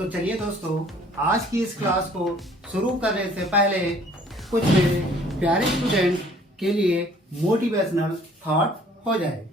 तो चलिए दोस्तों, आज की इस क्लास को शुरू करने से पहले कुछ मेरे प्यारे स्टूडेंट के लिए मोटिवेशनल थॉट हो जाए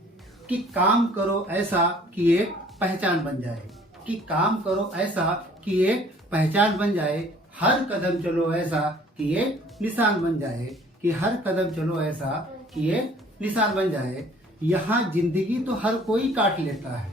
कि काम करो ऐसा कि एक पहचान बन जाए, कि काम करो ऐसा कि एक पहचान बन जाए, हर कदम चलो ऐसा कि एक निशान बन जाए, कि हर कदम चलो ऐसा कि एक निशान बन जाए। यहाँ जिंदगी तो हर कोई काट लेता है,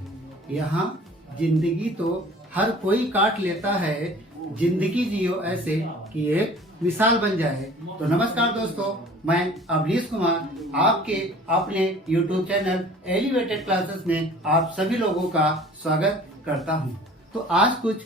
यहाँ जिंदगी तो हर कोई काट लेता है, जिंदगी जियो ऐसे कि एक मिसाल बन जाए। तो नमस्कार दोस्तों, मैं अवनीश कुमार आपके अपने YouTube चैनल एलिवेटेड क्लासेस में आप सभी लोगों का स्वागत करता हूं। तो आज कुछ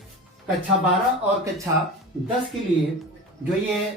कक्षा 12 और कक्षा 10 के लिए जो ये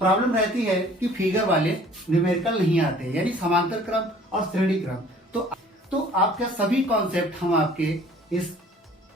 प्रॉब्लम रहती है कि फिगर वाले न्यूमेरिकल नहीं आते, यानी समांतर क्रम और श्रेणी क्रम। तो आपका सभी कॉन्सेप्ट हम आपके इस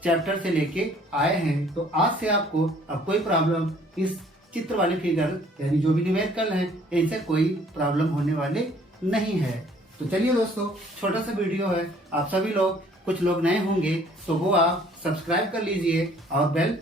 चैप्टर से लेके आए हैं। तो आज से आपको अब कोई प्रॉब्लम इस चित्र वाले फिगर यानी जो भी न्यूमेरिकल हैं इनसे कोई प्रॉब्लम होने वाले नहीं है। तो चलिए दोस्तों, छोटा सा वीडियो है, आप सभी लोग कुछ लोग नए होंगे तो वो आप सब्सक्राइब कर लीजिए और बेल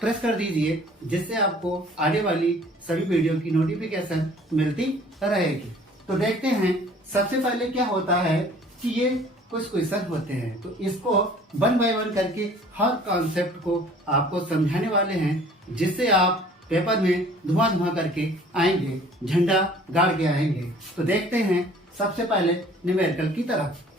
प्रेस कर दीजिए, जिससे आपको आने वाली सभी वीडियो की नोटिफिकेशन मिलती रहेगी। तो देखते हैं सबसे पहले क्या होता है कि ये कुछ क्वेश्चन होते हैं, तो इसको वन बाय वन करके हर कॉन्सेप्ट को आपको समझाने वाले हैं, जिससे आप पेपर में धुआं करके आएंगे, झंडा गाड़ के आएंगे। तो देखते हैं सबसे पहले न्यूमेरिकल की तरफ।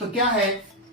तो क्या है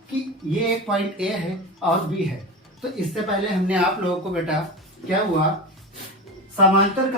कि ये एक पॉइंट ए है और बी है। तो इससे पहले हमने आप लोगों को बेटा क्या हुआ, समांतर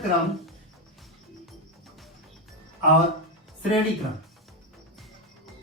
क्रम और श्रेणी क्रम,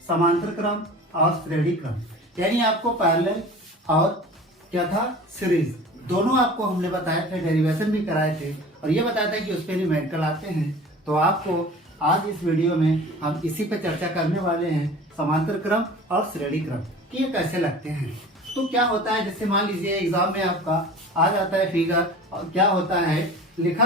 समांतर क्रम और श्रेणी क्रम, यानी आपको पैरेलल और क्या था सीरीज, दोनों आपको हमने बताया थे, डेरिवेशन भी कराए थे और ये बताया था कि उस पर न्यूमेरिकल आते हैं। तो आपको आज इस वीडियो में हम इसी पे चर्चा करने वाले हैं, समांतर क्रम और श्रेणी क्रम कि ये कैसे लगते हैं। तो क्या होता है, जैसे मान लीजिए एग्जाम में आपका आ जाता है फिगर और क्या होता है, लिखा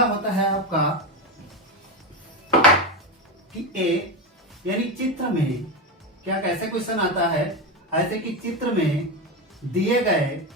होता है आपका कि ए यानी चित्र में क्या कैसे क्वेश्चन आता है, ऐसे कि चित्र में दिए गए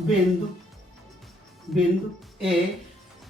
बिंदु ए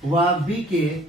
व बी के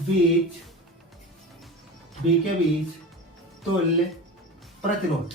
बीच तुल्य प्रतिरोध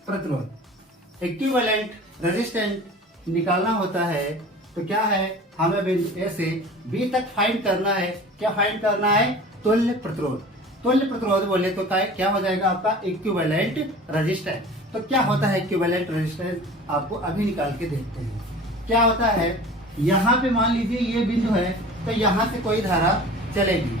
इक्विवेलेंट रेजिस्टेंस निकालना होता है। तो क्या है, हमें बिंदु ए से बी तक फाइंड करना है। क्या फाइंड करना है, तुल्य प्रतिरोध बोले तो क्या हो जाएगा आपका इक्विवेलेंट रेजिस्टेंस। तो क्या होता है इक्विवेलेंट रेजिस्टेंस, आपको अभी निकाल के देखते हैं। क्या होता है, यहाँ पे मान लीजिए ये बिंदु है, तो यहाँ से कोई धारा चलेगी,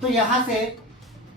तो यहाँ से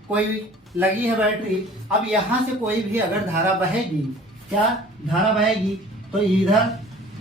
कोई लगी है बैटरी, अब यहाँ से कोई भी अगर धारा बहेगी, क्या धारा बहेगी, तो इधर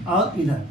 और इधर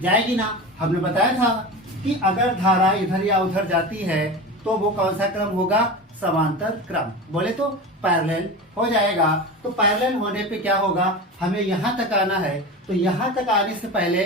जाएगी ना। हमने बताया था कि अगर धारा इधर या उधर जाती है तो वो कौन सा क्रम होगा, समांतर क्रम, बोले तो पैरेलल हो जाएगा। तो पैरेलल होने पे क्या होगा, हमें यहाँ तक आना है, तो यहाँ तक आने से पहले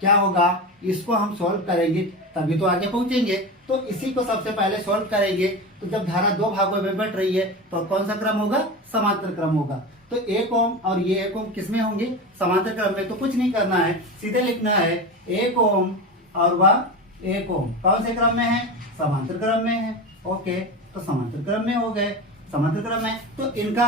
क्या होगा, इसको हम सॉल्व करेंगे तभी तो आगे पहुंचेंगे। तो इसी को सबसे पहले सॉल्व करेंगे। तो जब धारा दो भागों में बट रही है तो कौन सा क्रम होगा, समांतर क्रम होगा। तो 1 ओम और ये 1 ओम किसमें होंगे, समांतर क्रम में। तो कुछ नहीं करना है, सीधे लिखना है 1 ओम और वह 1 ओम कौन से क्रम में है, समांतर क्रम में है। ओके, तो समांतर क्रम में हो गए, समांतर क्रम में। तो इनका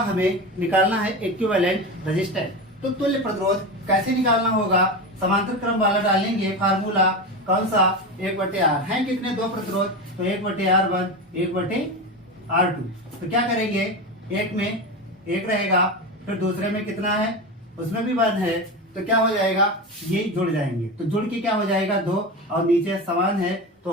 हमें निकालना है इक्विवेलेंट रेजिस्टेंस। तो तुल्य प्रतिरोध कैसे निकालना होगा, समांतर क्रम वाला डालेंगे फार्मूला, कौन सा, 1/R है, कितने, 2 प्रतिरोध, तो 1/R1 1/R2। तो क्या करेंगे, एक में 1 रहेगा, फिर दूसरे में कितना है, उसमें भी 1 है, तो क्या हो जाएगा, ये जुड़ जाएंगे। तो जुड़ के क्या हो जाएगा, 2 और नीचे समान है तो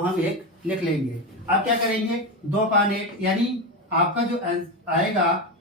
हम 1 लिख लेंगे। अब क्या करेंगे, 2/1 यानी आपका जो आएगा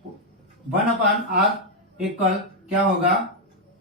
1/R इक्वल क्या होगा,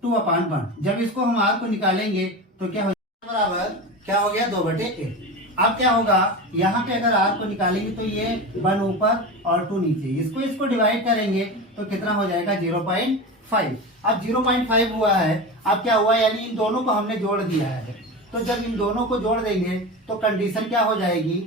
2/1। जब इसको हम R को निकालेंगे तो क्या हो जाएगा, बराबर क्या हो गया, 2/1। अब क्या होगा, यहाँ पे अगर R को निकालेंगे तो ये 1 ऊपर और 2 नीचे, इसको डिवाइड करेंगे तो कितना हो जाएगा, 0.5। अब 0.5 हुआ है, अब क्या हुआ, यानी इन दोनों को हमने जोड़ दिया है। तो जब इन दोनों को जोड़ देंगे तो कंडीशन क्या हो जाएगी,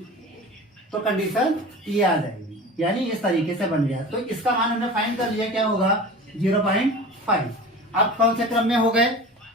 तो कंडीशन ये आ जाएगी, यानी इस तरीके से बन गया। तो इसका मान हमने फाइंड कर लिया, क्या होगा 0.5। अब कौन से क्रम में हो गए,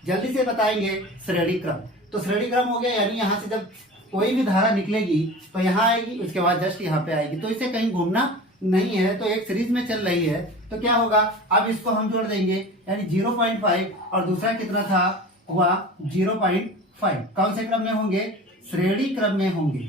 जल्दी से बताएंगे, श्रेणी क्रम। तो श्रेणी क्रम हो गया, यानी यहाँ से जब कोई भी धारा निकलेगी तो यहाँ आएगी, उसके बाद जस्ट यहाँ पे आएगी, तो इसे कहीं घूमना नहीं है, तो एक सीरीज में चल रही है। तो क्या होगा, अब इसको हम जोड़ देंगे, यानी 0.5 और दूसरा कितना था, हुआ 0.5। कौन से क्रम में होंगे, श्रेणी क्रम में होंगे,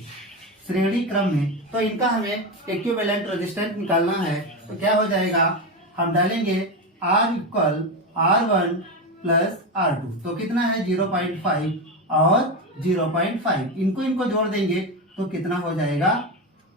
श्रेणी क्रम में। तो इनका हमें इक्विवेलेंट रेजिस्टेंस निकालना है। तो क्या हो जाएगा, हम डालेंगे R equal R1 plus R2, तो कितना है 0.5 और 0.5, इनको जोड़ देंगे तो कितना हो जाएगा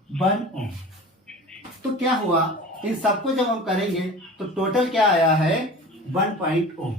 1 ओम। तो क्या हुआ, इन सबको जब हम करेंगे तो टोटल क्या आया है 1 ओम,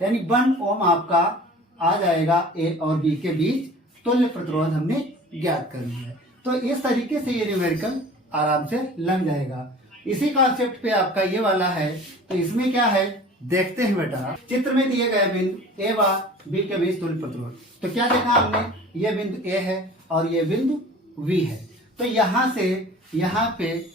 यानी 1 ओम आपका आ जाएगा ए और बी के बीच तुल्य प्रतिरोध हमने ज्ञात कर लिया है। तो इस तरीके से ये न्यूमेरिकल आराम से लग जाएगा। इसी कॉन्सेप्ट पे आपका ये वाला है। तो इसमें क्या है देखते हैं बेटा, चित्र में दिए गए बिंदु ए व बी के बीच तुल्य प्रतिरोध। तो क्या देखा हमने, ये बिंदु ए है और ये बिंदु बी है। तो यहाँ से यहाँ पे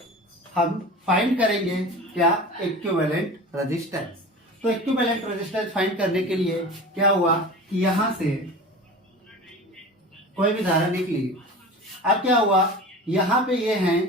हम फाइंड करेंगे क्या, इक्विवेलेंट रेजिस्टेंस। तो इक्विवेलेंट रेजिस्टेंस फाइंड करने के लिए क्या हुआ कि यहाँ से कोई भी धारा निकली। अब क्या हुआ, यहाँ पे ये है,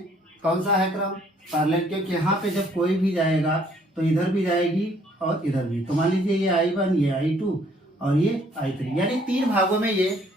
कौन सा है क्रम, पैरेलल, क्योंकि यहाँ पे जब कोई भी जाएगा तो इधर भी जाएगी और इधर भी। तो मान लीजिए ये I1, ये I2 और ये I3, यानी 3 भागों में ये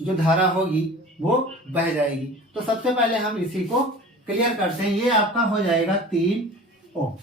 जो धारा होगी वो बह जाएगी। तो सबसे पहले हम इसी को क्लियर करते हैं। ये आपका हो जाएगा 3 ओम।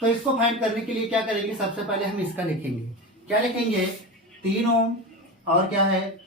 तो इसको फाइंड करने के लिए क्या करेंगे, सबसे पहले हम इसका लिखेंगे, क्या लिखेंगे 3 ओम, और क्या है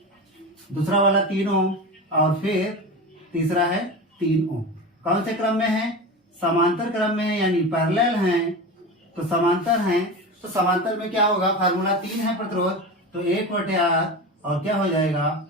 दूसरा वाला 3 ओम, और फिर तीसरा है 3 ओम। कौन से क्रम में है, समांतर क्रम में है, यानी पैरेलल हैं, तो समांतर हैं। तो समांतर में क्या होगा, फार्मूला 3 है प्रतिरोध, तो 1/R, और क्या हो जाएगा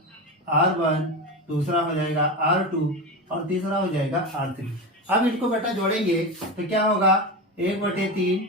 R1, दूसरा हो जाएगा R2 और तीसरा हो जाएगा R3। अब इनको बेटा जोड़ेंगे तो क्या होगा 1/3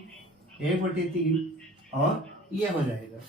और ये हो जाएगा।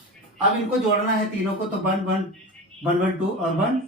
अब इनको जोड़ना है तीनों को, तो 1 2 और 1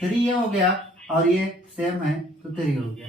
3 ये हो गया, और ये सेम है तो 3 हो गया।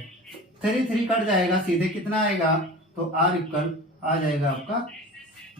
3 कट जाएगा, सीधे कितना आएगा, तो R इक्वल आ जाएगा आपका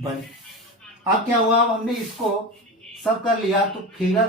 1। अब क्या हुआ, अब हमने इसको सब कर लिया, तो फिगर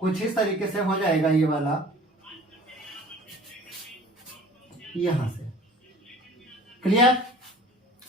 कुछ इस तरीके से हो जाएगा, ये वाला यहां से क्लियर।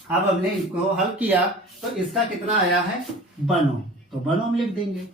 अब हमने इसको हल किया तो इसका कितना आया है 1 ओम, तो 1 ओम लिख देंगे।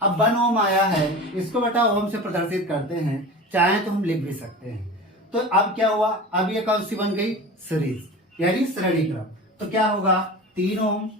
अब 1 ओम आया है, इसको बेटा ओम से प्रदर्शित करते हैं, चाहे तो हम लिख भी सकते हैं। तो अब क्या हुआ, अब ये कौन सी बन गई, सीरीज, यानी श्रेणी क्रम। तो क्या होगा 3 ओम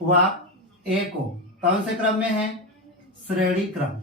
हुआ 1 ओम, कौन से क्रम में है, श्रेणी क्रम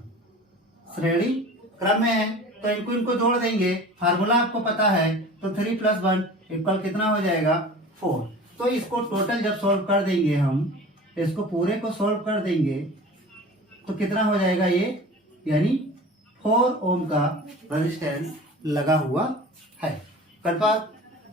में है। तो इनको जोड़ देंगे, फार्मूला आपको पता है, तो 3 + 1 इक्वल कितना हो जाएगा 4। तो इसको टोटल जब सॉल्व कर देंगे, हम इसको पूरे को सॉल्व कर देंगे तो कितना हो जाएगा ये, यानी 4 ओम का रेजिस्टेंस लगा हुआ है। कन्फर्म।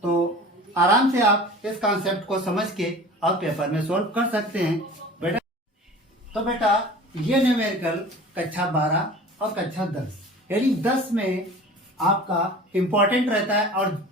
तो आराम से आप इस कॉन्सेप्ट को समझ के आप पेपर में सॉल्व कर सकते हैं बेटा। तो बेटा ये न्यूमेरिकल कक्षा 12 और कक्षा 10, यानी 10 में आपका इम्पोर्टेंट रहता है, और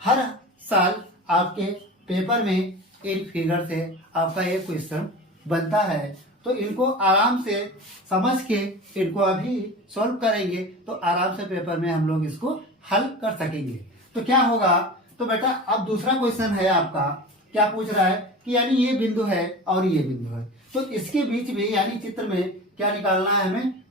हर साल आपके पेपर में इन फिगर से आपका एक क्वेश्चन बनता है। तो इनको आराम से समझ के इनको अभी सॉल्व करेंगे तो आराम से पेपर में हम लोग इसको हल कर सकेंगे। तो क्या होगा, तो बेटा अब दूसरा क्वेश्चन है आपका, क्या पूछ रहा है कि यानी ये बिंदु है और ये बिंदु है, तो इसके बीच में यानी चित्र में क्या निकालना है हमें,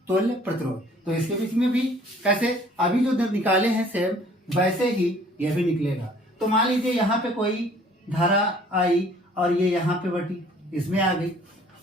तुल्य प्रतिरोध। तो इसके बीच में भी कैसे, अभी जो निकाले हैं सेम वैसे ही ये भी निकलेगा। तो मान लीजिए यहाँ पे कोई धारा आई और ये यहाँ पे बटी, इसमें आ गई।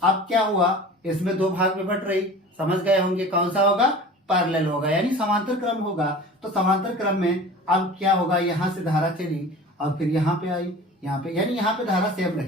अब क्या हुआ, इसमें 2 भाग में बट रही, समझ गए होंगे कौन सा होगा, पैरेलल होगा, यानी समांतर क्रम होगा। तो समांतर क्रम में अब क्या होगा, यहाँ से धारा चली और फिर यहाँ पे आई, यहाँ पे, यानी यहाँ पे धारा सेम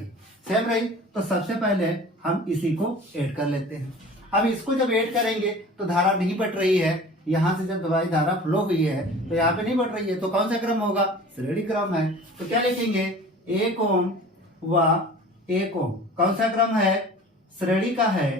रही। तो सबसे पहले हम इसी को ऐड कर लेते हैं। अब इसको जब ऐड करेंगे तो धारा नहीं बट रही है, यहाँ से जब दवाई धारा फ्लो हुई है तो यहाँ पे नहीं बट रही है, तो कौन सा क्रम होगा, श्रेणी क्रम है। तो क्या लिखेंगे 1 ओम व 1 ओम, कौन सा क्रम है, श्रेणी का है,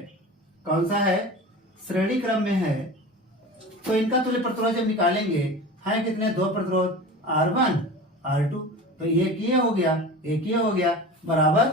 कौन सा है, श्रेणी क्रम में है। तो इनका तुल्य प्रतिरोध जब निकालेंगे है कितने, दो प्रतिरोध R1 R2, तो एक ये हो गया, एक ये हो गया, बराबर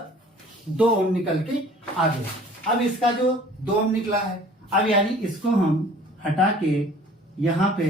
2 ओम निकल के आ गया। अब इसका जो 2 ओम निकला है, अब यानी इसको हम हटा के यहाँ पे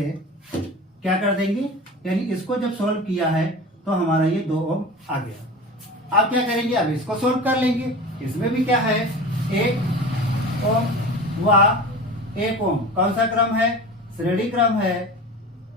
क्या कर देंगे, यानी इसको जब सॉल्व किया है तो हमारा ये 2 ओम आ गया। अब क्या करेंगे, अब इसको सॉल्व कर लेंगे। इसमें भी क्या है, 1 ओम व 1 ओम, कौन सा क्रम है, श्रेणी क्रम है,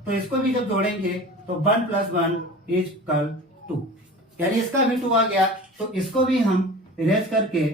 तो इसको भी जब जोड़ेंगे तो 1 + 1 = 2, यानी इसका भी 2 आ गया। तो इसको भी हम इरेज करके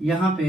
यहाँ पे,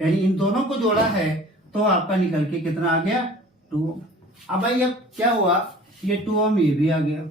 यानी इन दोनों को जोड़ा है तो आपका निकल के कितना आ गया, 2 ओम। अब भाई अब क्या हुआ, ये 2 ओम ये भी आ गया,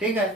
ठीक है।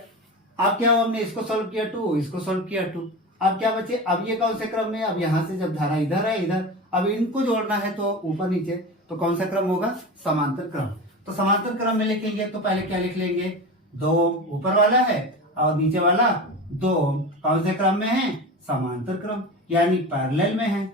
अब क्या हुआ, हमने इसको सॉल्व किया 2, इसको सॉल्व किया 2, अब क्या बचे, अब ये कौन से क्रम में, अब यहाँ से जब धारा इधर है इधर, अब इनको जोड़ना है तो ऊपर नीचे, तो कौन सा क्रम होगा, समांतर क्रम। तो समांतर क्रम में लिखेंगे तो पहले क्या लिख लेंगे, 2 ओम ऊपर वाला है और नीचे वाला 2 ओम, कौन से क्रम में है, समांतर क्रम, यानी पैरेलल में है,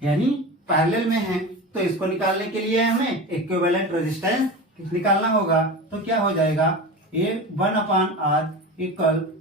यानी पैरेलल में है। तो इसको निकालने के लिए हमें इक्विवेलेंट रेजिस्टेंस निकालना होगा। तो क्या हो जाएगा, 1/R =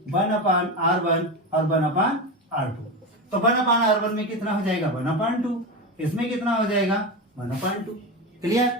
1/R1 और 1/R2। तो 1/R1 में कितना हो जाएगा, 1/2, इसमें कितना हो जाएगा, 1/2। क्लियर।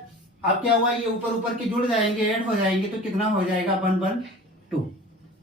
अब क्या हुआ, ये ऊपर ऊपर के जुड़ जाएंगे, ऐड हो जाएंगे, तो कितना हो जाएगा, 1/2।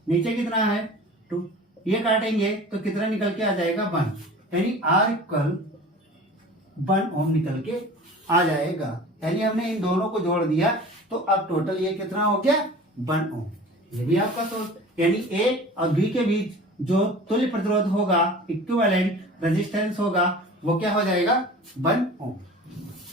नीचे कितना है, 2, ये काटेंगे तो कितना निकल के आ जाएगा, 1, यानी R = 1 ओम निकल के आ जाएगा। यानी हमने इन दोनों को जोड़ दिया तो अब टोटल ये कितना हो गया, 1 ओम। ये भी आपका सोर्स, यानी A और B के बीच जो तुल्य प्रतिरोध होगा, इक्विवेलेंट रेजिस्टेंस होगा, वो क्या हो जाएगा, 1 ओम।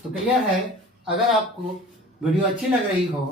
तो क्लियर है। अगर आपको वीडियो अच्छी लग रही हो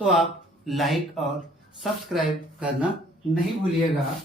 तो आप लाइक और सब्सक्राइब करना नहीं भूलिएगा।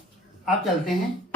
अब चलते हैं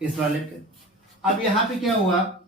इस वाले पे। अब यहाँ पे क्या हुआ,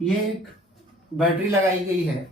ये एक बैटरी लगाई गई है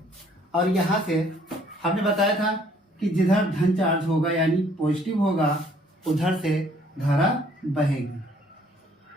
और यहाँ से हमने बताया था कि जिधर धन चार्ज होगा यानी पॉजिटिव होगा, उधर से धारा बहेगी,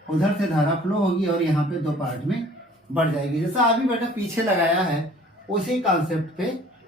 उधर से धारा फ्लो होगी और यहाँ पे 2 पार्ट में बढ़ जाएगी। जैसा अभी बेटा पीछे लगाया है उसी कॉन्सेप्ट पे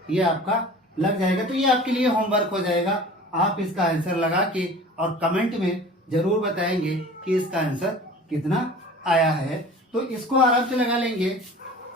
ये आपका लग जाएगा। तो ये आपके लिए होमवर्क हो जाएगा। आप इसका आंसर लगा के और कमेंट में जरूर बताएंगे कि इसका आंसर कितना आया है। तो इसको आराम से लगा लेंगे।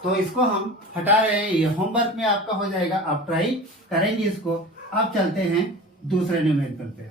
तो इसको हम हटा रहे हैं, ये होमवर्क में आपका हो जाएगा, आप ट्राई करेंगे इसको। अब चलते हैं दूसरे न्यूमेरिकल पे,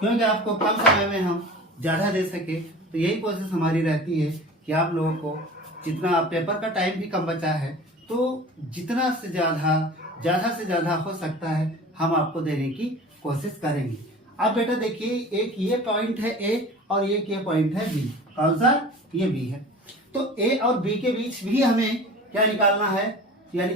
क्योंकि आपको कम समय में हम ज़्यादा दे सके, तो यही कोशिश हमारी रहती है कि आप लोगों को जितना पेपर का टाइम भी कम बचा है तो जितना से ज़्यादा से ज़्यादा हो सकता है हम आपको देने की कोशिश करेंगे। अब बेटा देखिए, एक ये पॉइंट है A और एक ये पॉइंट है B। कौन सा, ये B है। तो A और B के बीच भी हमें क्या निकालना है, यानी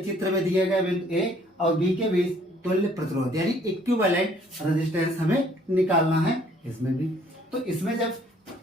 चित्र में दिए गए बिंदु A और B के बीच तुल्य प्रतिरोध यानी इक्विवेलेंट रेजिस्टेंस हमें निकालना है इसमें भी। तो इसमें जब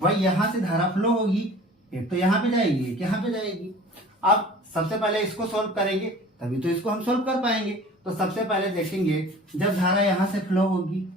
भाई यहाँ से धारा फ्लो होगी, एक तो यहाँ पे जाएगी, एक यहाँ पे जाएगी। अब सबसे पहले इसको सॉल्व करेंगे तभी तो इसको हम सॉल्व कर पाएंगे। तो सबसे पहले देखेंगे, जब धारा यहाँ से फ्लो होगी,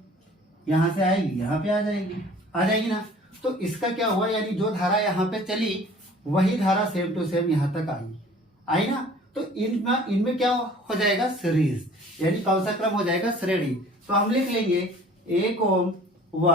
यहाँ से आएगी, यहाँ पे आ जाएगी ना। तो इसका क्या हुआ, यानी जो धारा यहाँ पे चली वही धारा सेम टू सेम यहाँ तक आई ना। तो इनमें क्या हो जाएगा, सीरीज, यानी कौन सा क्रम हो जाएगा, श्रेणी। तो हम लिख लेंगे 1 ओम व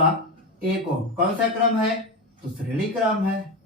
1 ओम, कौन सा क्रम है, तो श्रेणी क्रम है,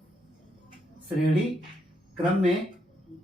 श्रेणी क्रम में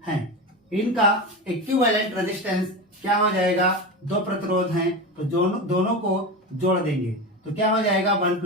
है। इनका इक्विवेलेंट रेजिस्टेंस क्या हो जाएगा, 2 प्रतिरोध हैं तो दोनों को जोड़ देंगे तो क्या हो जाएगा, 1 +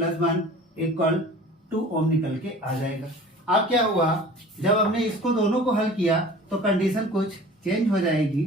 1 = 2 ओम निकल के आ जाएगा। अब क्या हुआ, जब हमने इसको दोनों को हल किया तो कंडीशन कुछ चेंज हो जाएगी।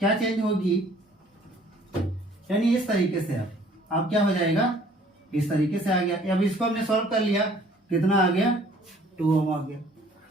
क्या चेंज होगी, यानी इस तरीके से अब क्या हो जाएगा, इस तरीके से आ गया। अब इसको हमने सॉल्व कर लिया, कितना आ गया, 2 ओम आ गया।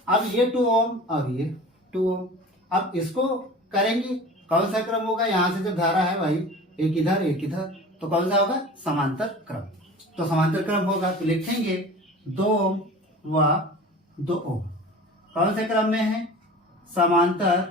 अब ये 2 ओम, अब ये 2 ओम। अब इसको करेंगे, कौन सा क्रम होगा, यहाँ से जो धारा है भाई, एक इधर एक इधर, तो कौन सा होगा, समांतर क्रम। तो समांतर क्रम होगा तो लिखेंगे 2 ओम व 2 ओम, कौन से क्रम में है, समांतर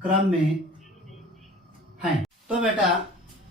क्रम में है। तो बेटा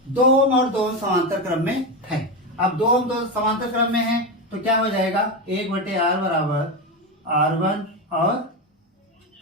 2 ओम और 2 ओम समांतर क्रम में है। अब 2 ओम 2 समांतर क्रम में है तो क्या हो जाएगा, 1/R बराबर R1 और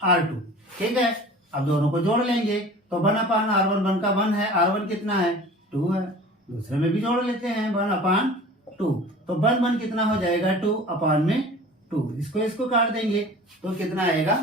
R2, ठीक है। अब दोनों को जोड़ लेंगे तो 1/R1, 1 का 1 है, R1 कितना है 2 है, दूसरे में भी जोड़ लेते हैं 1/2, तो 1 कितना हो जाएगा 2/2, इसको काट देंगे तो कितना आएगा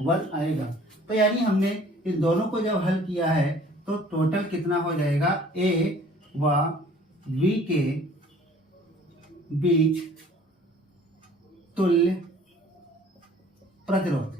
1 आएगा। तो यानी हमने इन दोनों को जब हल किया है तो टोटल कितना हो जाएगा, A व B के बीच तुल्य प्रतिरोध।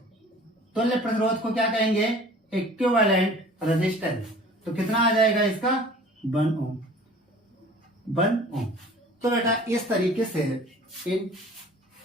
तुल्य प्रतिरोध को क्या कहेंगे, इक्विवेलेंट रेजिस्टेंस। तो कितना आ जाएगा इसका 1 ओम। तो बेटा इस तरीके से इन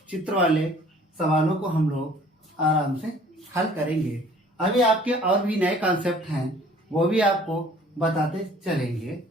चित्र वाले सवालों को हम लोग आराम से हल करेंगे। अभी आपके और भी नए कॉन्सेप्ट हैं, वो भी आपको बताते चलेंगे।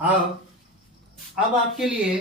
अब आपके लिए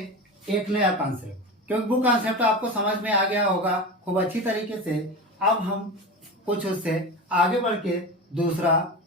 एक नया कॉन्सेप्ट, क्योंकि वो कॉन्सेप्ट आपको समझ में आ गया होगा खूब अच्छी तरीके से। अब हम कुछ उससे आगे बढ़ के दूसरा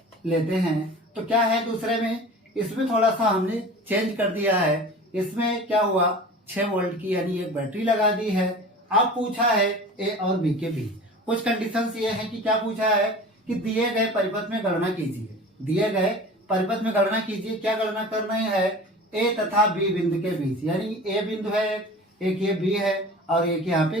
लेते हैं। तो क्या है दूसरे में, इसमें थोड़ा सा हमने चेंज कर दिया है। इसमें क्या हुआ, 6 वोल्ट की यानी एक बैटरी लगा दी है। अब पूछा है ए और बी के बीच कुछ कंडीशंस ये है कि क्या पूछा है कि दिए गए परिपथ में गणना कीजिए। दिए गए परिपथ में गणना कीजिए, क्या गणना करना है, ए तथा बी बिंदु के बीच, यानी ए बिंदु है एक, ये बी है और एक यहाँ पे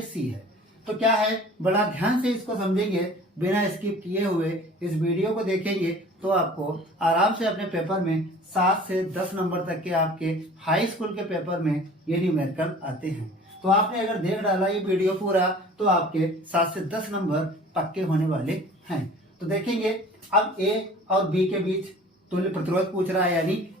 सी है। तो क्या है, बड़ा ध्यान से इसको समझेंगे, बिना स्किप किए हुए इस वीडियो को देखेंगे तो आपको आराम से अपने पेपर में 7 से 10 नंबर तक के आपके हाई स्कूल के पेपर में ये न्यूमेरिकल आते हैं। तो आपने अगर देख डाला ये वीडियो पूरा तो आपके 7 से 10 नंबर पक्के होने वाले हैं। तो देखेंगे अब ए और बी के बीच तुल्य प्रतिरोध पूछ रहा है, यानी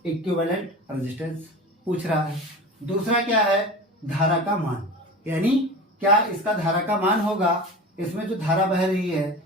इक्विवेलेंट रेजिस्टेंस पूछ रहा है। दूसरा क्या है, धारा का मान, यानी क्या इसका धारा का मान होगा। इसमें जो धारा बह रही है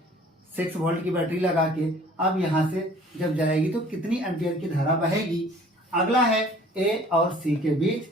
6 वोल्ट की बैटरी लगा के, अब यहाँ से जब जाएगी तो कितनी एम्पियर की धारा बहेगी। अगला है ए और सी के बीच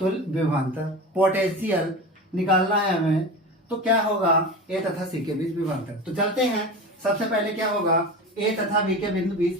तुल्य विभवांतर, पोटेंशियल निकालना है हमें। तो क्या होगा, ए तथा सी के बीच विभवांतर। तो चलते हैं, सबसे पहले क्या होगा, ए तथा बी के बिंदु बीच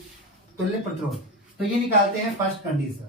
तुल्य प्रतिरोध। तो ये निकालते हैं फर्स्ट कंडीशन।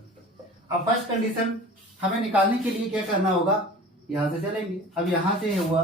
अब फर्स्ट कंडीशन हमें निकालने के लिए क्या करना होगा, यहाँ से चलेंगे। अब यहाँ से हुआ,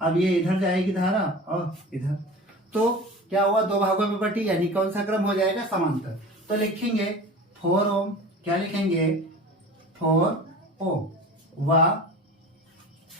अब ये इधर जाएगी धारा और इधर, तो क्या हुआ, 2 भागों में बटी, यानी कौन सा क्रम हो जाएगा, समांतर। तो लिखेंगे 4 ओम, क्या लिखेंगे 4 ओम व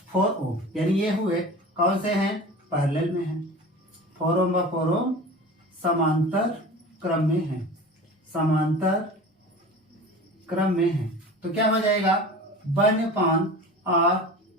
4 ओम, यानी ये हुए कौन से हैं, पैरेलल में हैं। 4 ओम व 4 ओम समांतर क्रम में हैं, समांतर क्रम में हैं। तो क्या हो जाएगा, 1/R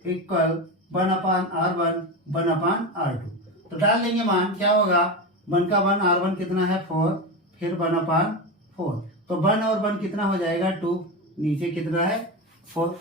इक्वल 1/R1 1/R2। तो डाल देंगे मान, क्या होगा, 1 का 1, R1 कितना है 4, फिर 1/4, तो 1 और 1 कितना हो जाएगा 2, नीचे कितना है 4।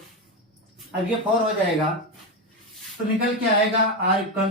अब ये 4 हो जाएगा तो निकल के आएगा R इक्वल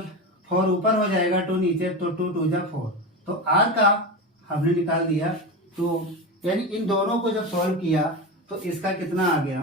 4 ऊपर हो जाएगा 2 नीचे, तो 2 2 जा 4, तो R का हमने निकाल दिया 2। यानी इन दोनों को जब सॉल्व किया तो इसका कितना आ गया,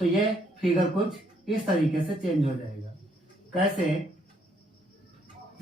तो ये फिगर कुछ इस तरीके से चेंज हो जाएगा। कैसे,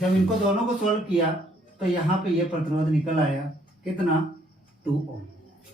जब इनको दोनों को सोल्व किया तो यहाँ पे ये प्रतिरोध निकल आया कितना, 2 ओम।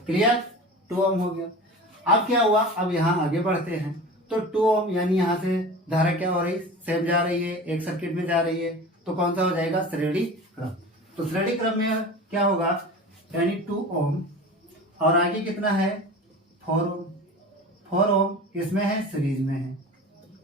क्लियर, 2 ओम हो गया। अब क्या हुआ, अब यहाँ आगे बढ़ते हैं। तो 2 ओम यानी यहाँ से धारा क्या हो रही, सेम जा रही है, एक सर्किट में जा रही है, तो कौन सा हो जाएगा, श्रेणी क्रम। तो श्रेणी क्रम में क्या होगा, यानी 2 ओम और आगे कितना है 4 ओम। 4 ओम इसमें है, सीरीज में है,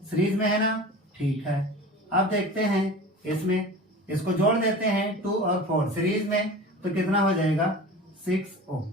सीरीज में है ना, ठीक है। अब देखते हैं इसमें, इसको जोड़ देते हैं 2 और 4 सीरीज में, तो कितना हो जाएगा 6 ओम,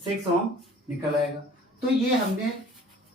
6 ओम निकल आएगा। तो ये हमने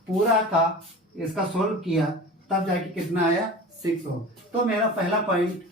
पूरा का इसका सोल्व किया, तब जाके कितना आया 6 ओम। तो मेरा पहला पॉइंट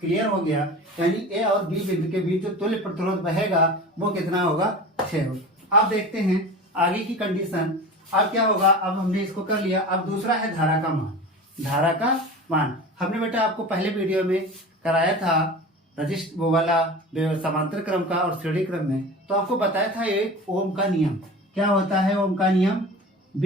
क्लियर हो गया, यानी ए और बी बिंदु के बीच जो तुल्य प्रतिरोध बहेगा वो कितना होगा, 6 ओम। अब देखते हैं आगे की कंडीशन। अब क्या होगा, अब हमने इसको कर लिया। अब दूसरा है धारा का मान। धारा का मान हमने बेटा आपको पहले वीडियो में कराया था, रजिस्टर वो वाला समांतर क्रम का और श्रेणी क्रम में। तो आपको बताया था एक ओम का नियम, क्या होता है ओम का नियम, B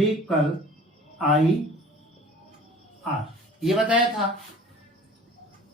इक्वल I/R, ये बताया था।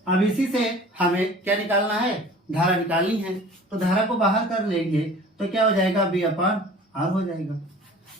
अब इसी से हमें क्या निकालना है, धारा निकालनी है। तो धारा को बाहर कर लेंगे तो क्या हो जाएगा, B/R हो जाएगा।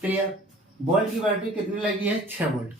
क्लियर, वोल्ट की बैटरी कितनी लगी है, 6 वोल्ट,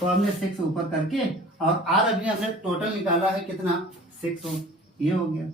तो हमने 6 ऊपर करके और R अभी हमने टोटल निकाला है कितना, 6 ओम, ये हो गया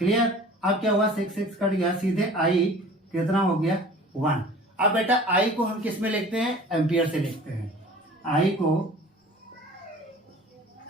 क्लियर। अब क्या हुआ, 6 6 कट गया, सीधे आई कितना हो गया 1। अब बेटा आई को हम किस में लिखते हैं, एम्पियर से लिखते हैं, आई को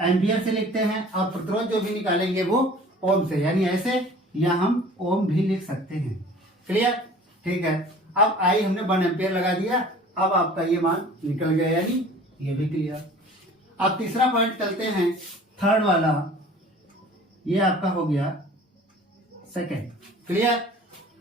एम्पियर से लिखते हैं। और प्रतिरोध जो भी निकालेंगे वो ओम से, यानी ऐसे, या हम ओम भी लिख सकते हैं, क्लियर, ठीक है। अब आई हमने 1 एम्पियर लगा दिया, अब आपका ये मान निकल गया, यानी ये भी क्लियर। अब तीसरा पॉइंट चलते हैं, थर्ड वाला, ये आपका हो गया सेकेंड, क्लियर।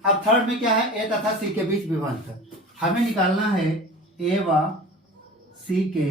अब थर्ड में क्या है, ए तथा सी के बीच विभवांतर हमें निकालना है, ए व सी के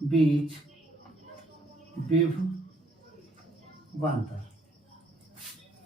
बीच विभवांतर।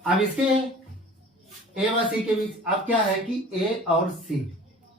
अब इसके ए व सी के बीच अब क्या है कि ए और सी,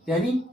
यानी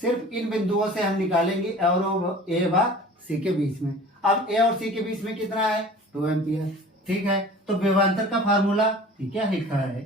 सिर्फ इन बिंदुओं से हम निकालेंगे, और ए व सी के बीच में। अब ए और सी के बीच में कितना है, 2 एम्पियर, ठीक है। तो विभवांतर का फार्मूला क्या लिखा है,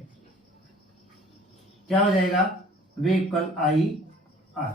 क्या हो जाएगा, V = I R।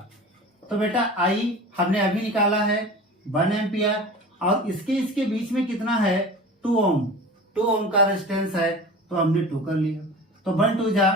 तो बेटा I हमने अभी निकाला है 1 एम्पियर, और इसके बीच में कितना है, 2 ओम, 2 ओम का रेजिस्टेंस है, तो हमने 2 कर लिया, तो 1 2 जा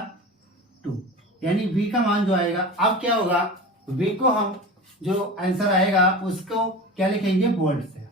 2, यानी V का मान जो आएगा, अब क्या होगा, V को हम जो आंसर आएगा उसको क्या लिखेंगे, बोल्ड से,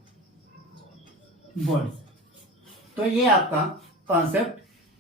बोल्ड से। तो ये आपका कॉन्सेप्ट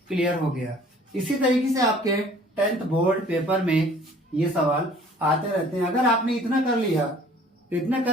क्लियर हो गया। इसी तरीके से आपके 10th बोर्ड पेपर में ये सवाल आते रहते हैं। अगर आपने इतना कर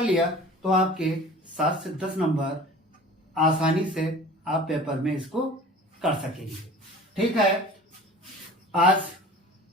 लिया तो आपके 7 से 10 नंबर आसानी से आप पेपर में इसको कर सकेंगे, ठीक है। आज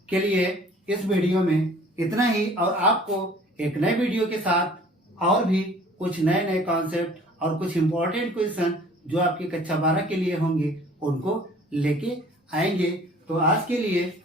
के लिए इस वीडियो में इतना ही, और आपको एक नए वीडियो के साथ और भी कुछ नए कॉन्सेप्ट और कुछ इंपॉर्टेंट क्वेश्चन जो आपकी कक्षा 12 के लिए होंगे उनको लेके आएंगे। तो आज के लिए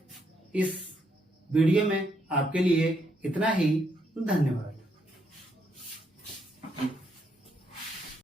इस वीडियो में आपके लिए इतना ही, धन्यवाद।